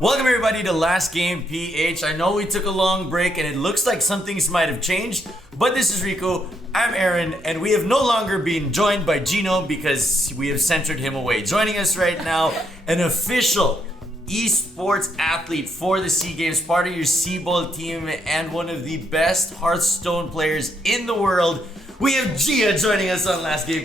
Welcome everybody to Last Game PH. I know we took a long break and it looks like some things might have changed, but this is Rico, I'm Aaron, and we have no longer been joined by Gino because we have censored him away. Joining us right now, an official esports athlete for the SEA Games, part of your SIBOL team, and one of the best Hearthstone players in the world. We have Gia joining us on Last Game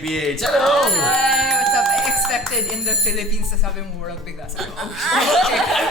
PH. Hello! Hi, what's up? I expected in the Philippines to sabi mo world bigla. So, okay.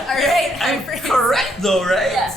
Alright, I'm pretty correct though, right? Yeah.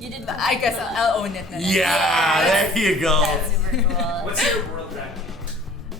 You did. I guess I'll own it na. Yeah, there you go. That's super cool. What's your world ranking?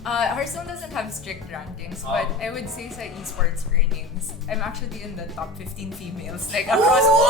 Hearthstone doesn't have strict rankings, but I would say sa esports earnings, I'm actually in the top 15 females, like across all.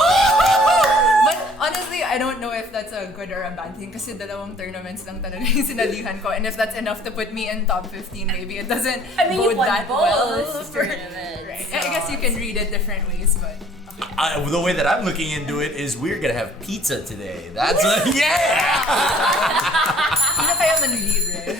But honestly, I don't know if that's a good or a bad thing kasi dalawang tournaments lang talaga yung sinalihan ko, and if that's enough to put me in top 15, maybe it doesn't bode that well for tournaments. Right. So. I guess you can read it different ways, but the way that I'm looking into it is we're gonna have pizza today. That's yeah! Sino kaya manlilibre?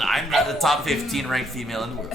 I'm not the top 15 ranked female in the world.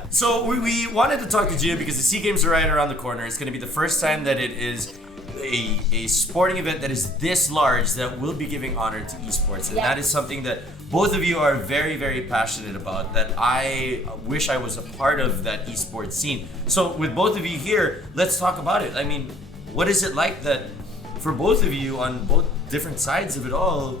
So we wanted to talk to Gia because the SEA Games are right around the corner. It's gonna be the first time that it is a sporting event that is this large that will be giving honor to esports, and that is something that both of you are very, very passionate about, that I wish I was a part of that esports scene. So with both of you here, let's talk about it. I mean, what is it like that for both of you on both different sides of it all,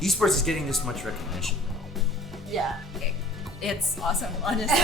esports is getting this much recognition? Yeah. It's awesome, honestly.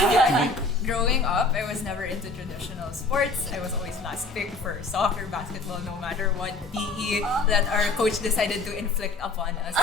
Growing up, I was never into traditional sports. I was always last pick for soccer, basketball, no matter what PE that our coach decided to inflict upon us.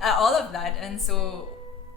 All of that. And so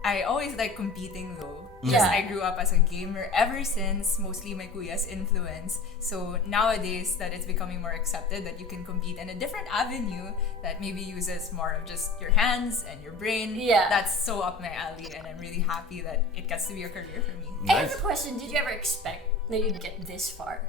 I always like competing though. Because I grew up as a gamer ever since, mostly my kuya's influence. So nowadays that it's becoming more accepted that you can compete in a different avenue that maybe uses more of just your hands and your brain. Yeah. That's so up my alley, and I'm really happy that it gets to be a career for me. I have a question. Did you ever expect that you'd get this far?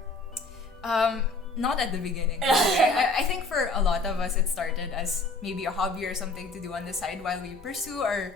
Not at the beginning. I think for a lot of us, it started as maybe a hobby or something to do on the side while we pursue our,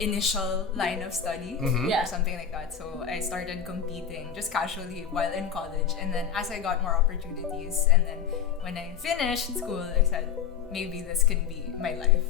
initial line of study or something like that. So I started competing just casually while in college, and then as I got more opportunities, and then when I finished school, I said maybe this can be my life.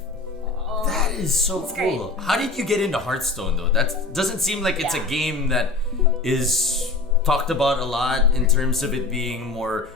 That is so cool. Great. How did you get into Hearthstone though? That doesn't seem like it's a game that is talked about a lot in terms of it being more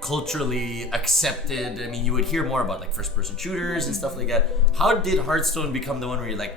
culturally accepted. I mean, you would hear more about like first-person shooters and stuff like that. How did Hearthstone become the one where you're like,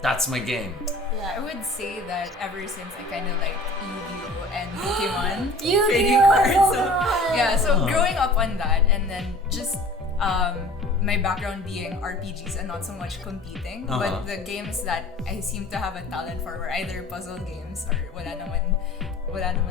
that's my game? Yeah, I would say that ever since I kind of liked Yu-Gi-Oh! And Pokemon Yu-Gi-Oh! trading cards. Oh So, God. yeah, so growing up on that, and then just my background being RPGs and not so much competing, but the games that I seem to have a talent for were either puzzle games or wala naman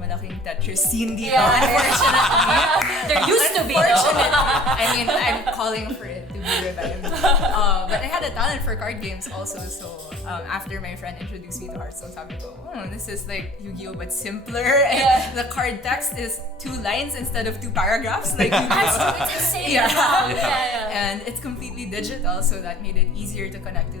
malaking Tetris scene dito, unfortunately. There used to be. Unfortunately. I mean, I'm calling for it to be revived. But I had a talent for card games also, so after my friend introduced me to Hearthstone, sabi ko, this is like Yu-Gi-Oh! But simpler, and the card text is 2 lines instead of 2 paragraphs, like Yu-Gi-Oh! It's insane. Yeah. And it's completely digital, so that made it easier to connect to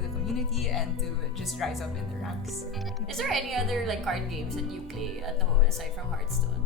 the community and to just rise up in the ranks. Is there any other card games that you play at the moment aside from Hearthstone?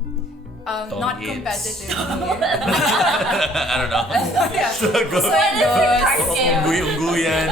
Not Hits. competitively. I don't know. Yeah. Go. So Card game. Ungguyan.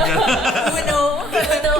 Uno. Uno.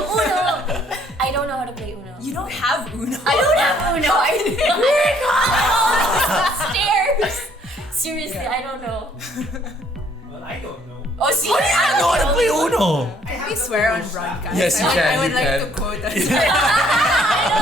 I don't know how to play Uno. You don't have Uno. I don't have Uno. Stairs. Seriously, I don't know. Well, I don't know. Oh, see, How do you not know how to play Uno? Can we swear on broadcast? Yes, you can, I would you like can. to quote us.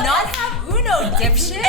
Not have Uno, dipshit.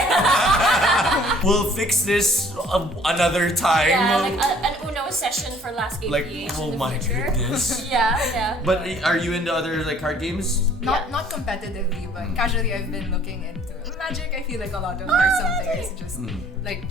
We'll fix this another time. Yeah, like an Uno session for Last Game PH oh in the my future. goodness. Yeah. But are you into other card games? Not competitively, but casually I've been looking into Magic. I feel like a lot of Hearthstone players just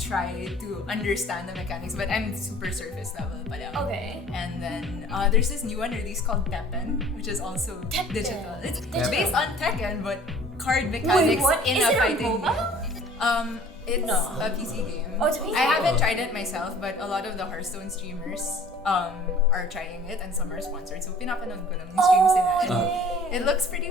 try to understand the mechanics, but I'm super surface level pa lang. Okay. And then there's this new one released called Tekken, which is also digital. It's based on Tekken, but card mechanics what? in Is a it a fighting MOBA? It's No. a PC game. Oh, it's a PC I haven't game. tried it myself, but a lot of the Hearthstone streamers are trying it and some are sponsored. So pinapanood ko lang yung streams nila. And it looks pretty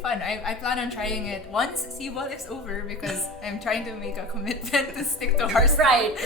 fun. I plan on trying it once SIBOL is over because I'm trying to make a commitment to stick to Hearthstone. Right.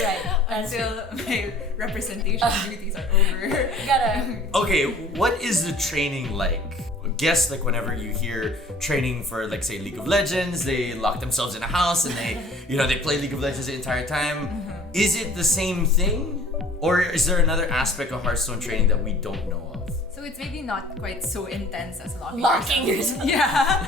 Until my representation duties are over. Gotta. Okay, what is the training like? Guess like whenever you hear training for like say League of Legends, they lock themselves in a house and they they play League of Legends the entire time. Is it the same thing? Or is there another aspect of Hearthstone training that we don't know of? So it's maybe not quite so intense as Locking yourself. Yeah.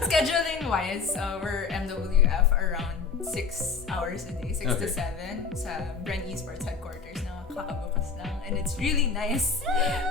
Scheduling wise, we're MWF around 6 hours a day, 6 to 7 sa Brand Esports headquarters na kakabukas lang. And it's really nice,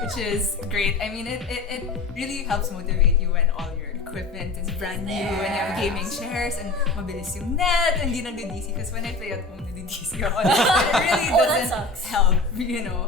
which is great. I mean, it really helps motivate you when all your equipment is brand new and you have gaming chairs and mabilis yung net and hindi nag-DC because when I play at home, nag-DC ako. It really doesn't help,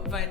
but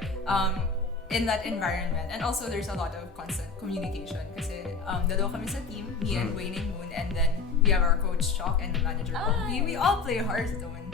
in that environment. And also there's a lot of constant communication kasi dalawa kami sa team, me and Wayne Moon, and then we have our coach Chalk and the manager Pompey. We all play Hearthstone.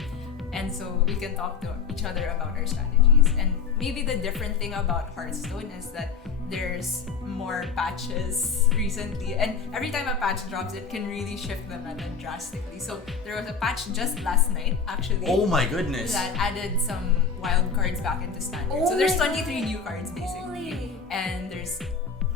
And so we can talk to each other about our strategies. And maybe the different thing about Hearthstone is that there's more patches recently. And every time a patch drops, it can really shift the meta drastically. So there was a patch just last night, actually. Oh my goodness. That added some wild cards back into standard. So there's 23 new cards basically. And there's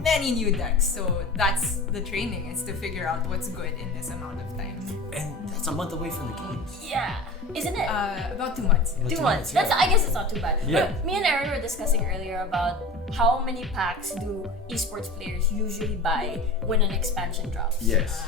many new decks. So that's the training, is to figure out what's good in this amount of time. And that's a month away from the games. Yeah. Isn't it? About 2 months. 2 months. Yeah. I guess it's not too bad. Yeah. But me and Aaron were discussing earlier about how many packs do esports players usually buy when an expansion drops. Yes.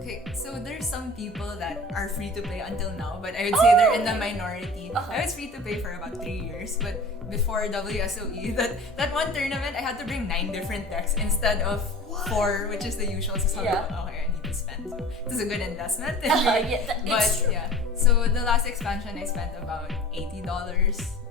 Okay, so there's some people that are free to play until now, but I would say they're in the minority. I was free to play for about 3 years, but before WSOE, that one tournament, I had to bring 9 different decks instead of 4, which is the usual. So okay, I need to spend. So it was a good investment. It's true. Yeah. So the last expansion, I spent about $80.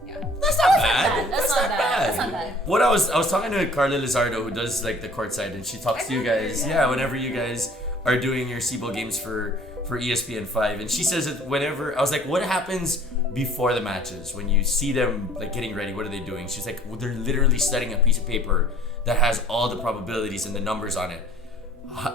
Yeah. That's not bad. That's not bad. That's not bad. What I was talking to Carla Lizardo, who does like the courtside, and she talks to you guys. Yeah, whenever you guys are doing your SIBOL games for ESPN 5, and she says that whenever I was like, what happens before the matches when you see them like getting ready? What are they doing? She's like, well, they're literally studying a piece of paper that has all the probabilities and the numbers on it.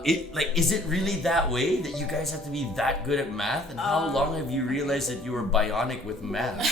Is it really that way that you guys have to be that good at math? And how long have you realized that you were bionic with math?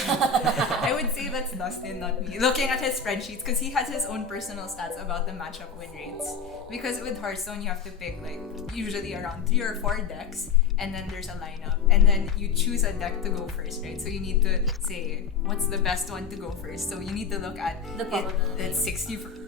I would say that's Dustin, not me. Looking at his spreadsheets, because he has his own personal stats about the matchup win rates. Because with Hearthstone, you have to pick like usually around 3 or 4 decks, and then there's a lineup, and then you choose a deck to go first, right? So you need to say what's the best one to go first. So you need to look at the probability. It's 60%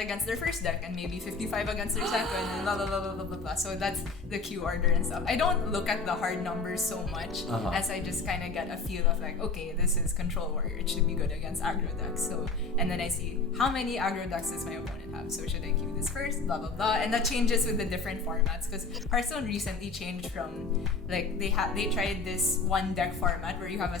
against their first deck and maybe 55 against their second and blah blah blah blah blah blah blah. So that's the queue order and stuff. I don't look at the hard numbers so much as I just kind of get a feel of like, okay, this is Control Warrior, it should be good against aggro decks. So and then I see how many aggro decks does my opponent have. So should I queue this first? Blah blah blah. And that changes with the different formats because Hearthstone recently changed from like they tried this one deck format where you have a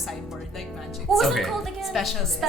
sideboard like Magic. What was it called again? Specialist.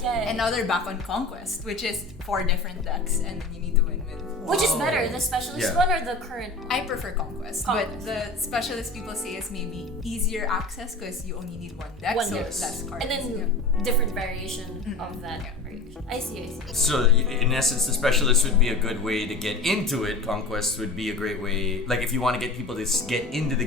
Yeah. And now they're back on Conquest, which is 4 different decks and then you need to win with. Which is better, the specialist one or the current? I prefer Conquest, but the specialist people say is maybe easier access because you only need one deck, so less cards. And then different variation of that variation. I see. So in essence, the specialist would be a good way to get into it. Conquest would be a great way, like if you want to get people to get into the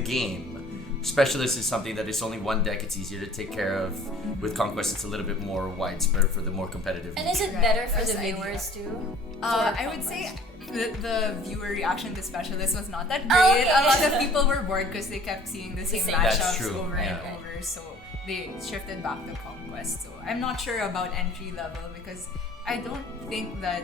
game. Specialist is something that is only one deck, it's easier to take care of. With Conquest, it's a little bit more widespread for the more competitive. And is it better for the viewers too? I would say the viewer reaction to Specialist was not that great. A lot of people were bored because they kept seeing the same matchups over and over, so they shifted back to Conquest. So I'm not sure about entry level because I don't think that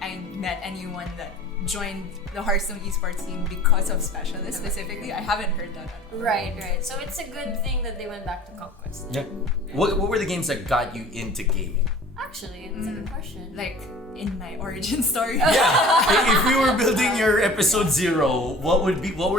I met anyone that joined the Hearthstone esports team because of Specialist specifically. I haven't heard that at all. Right. So it's a good thing that they went back to Conquest. Yeah. What were the games that got you into gaming? Actually, that's a good question. Like in my origin story. Yeah. If we were building your episode 0, what were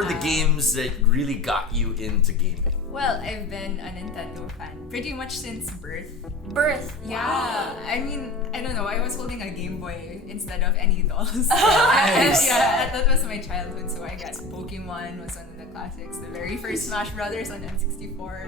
the games that really got you into gaming? Well, I've been a Nintendo fan pretty much since birth. Birth. Yeah, I mean, I don't know. I was holding a Game Boy instead of any dolls. Nice. Yeah, that was my childhood. So I guess Pokemon was one of the classics. The very first Smash Brothers on N64.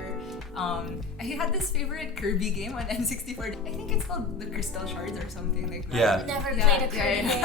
I had this favorite Kirby game on N64. I think it's called the Crystal Shards or something like that. Yeah. Never Yeah, played a Kirby game.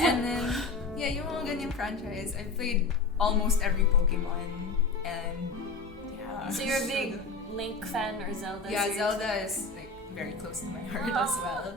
And then, yeah, yung mga ganyang franchise, I've played almost every Pokemon. And yeah. So you're a big Link fan or Zelda? Yeah, series? Zelda is like very close to my heart as well.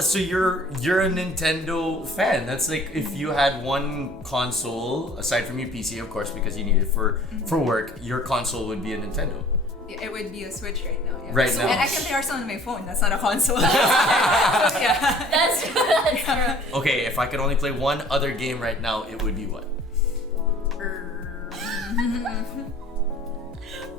So you're a Nintendo fan. That's like if you had one console aside from your PC, of course, because you need it for work. Your console would be a Nintendo. It would be a Switch right now. Yeah. Right now. And I can play Hearthstone on my phone. That's not a console. So, yeah. That's true. That's true. Okay, if I could only play one other game right now, it would be what?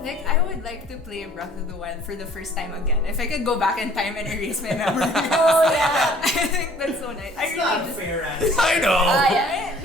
Like, I would like to play Breath of the Wild for the first time again. If I could go back in time and erase my memories. Oh yeah. I think that's so nice. I It's really not just... fair answer. I know. Yeah.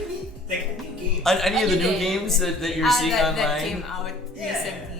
Like a new game. Any of the new Any game. games that you're seeing that online? came out Yeah. recently.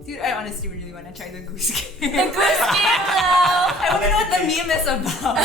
Dude, I honestly really want to try the Goose Game. The Goose Game now. I want to know what the meme is about.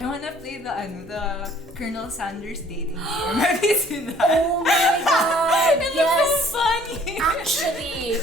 I want to play the Colonel Sanders dating game. Have you seen that? Oh my god. It Yes. looks so funny. Actually,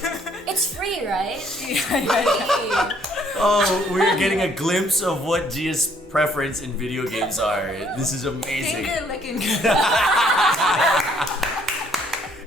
it's free, right? Yeah. Oh, we're getting a glimpse of what Gia's preference in video games are. This is amazing. Finger licking.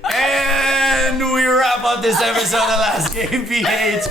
And we wrap up this episode of Last Game PH.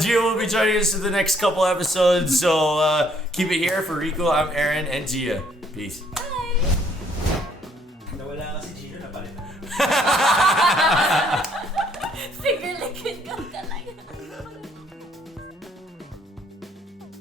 Gia will be joining us for the next couple episodes, so keep it here. For Rico, I'm Aaron, and Gia. Peace. Bye. Nawala kasi Gino na palitan.